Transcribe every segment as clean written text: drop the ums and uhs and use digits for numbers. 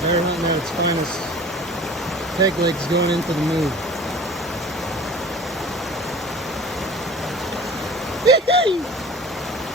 Bear hunting at its finest. Peg leg's going in for the move.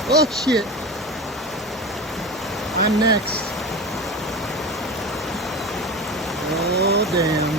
Oh shit! I'm next. Oh damn.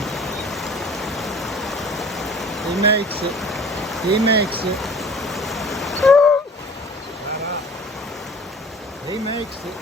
He makes it. He makes it. He makes it.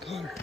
Connor.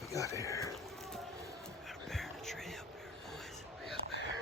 We got here. Got a bear in a tree up here, boys. We got a bear.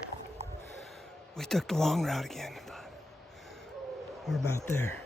We took the long route again, but we're about there.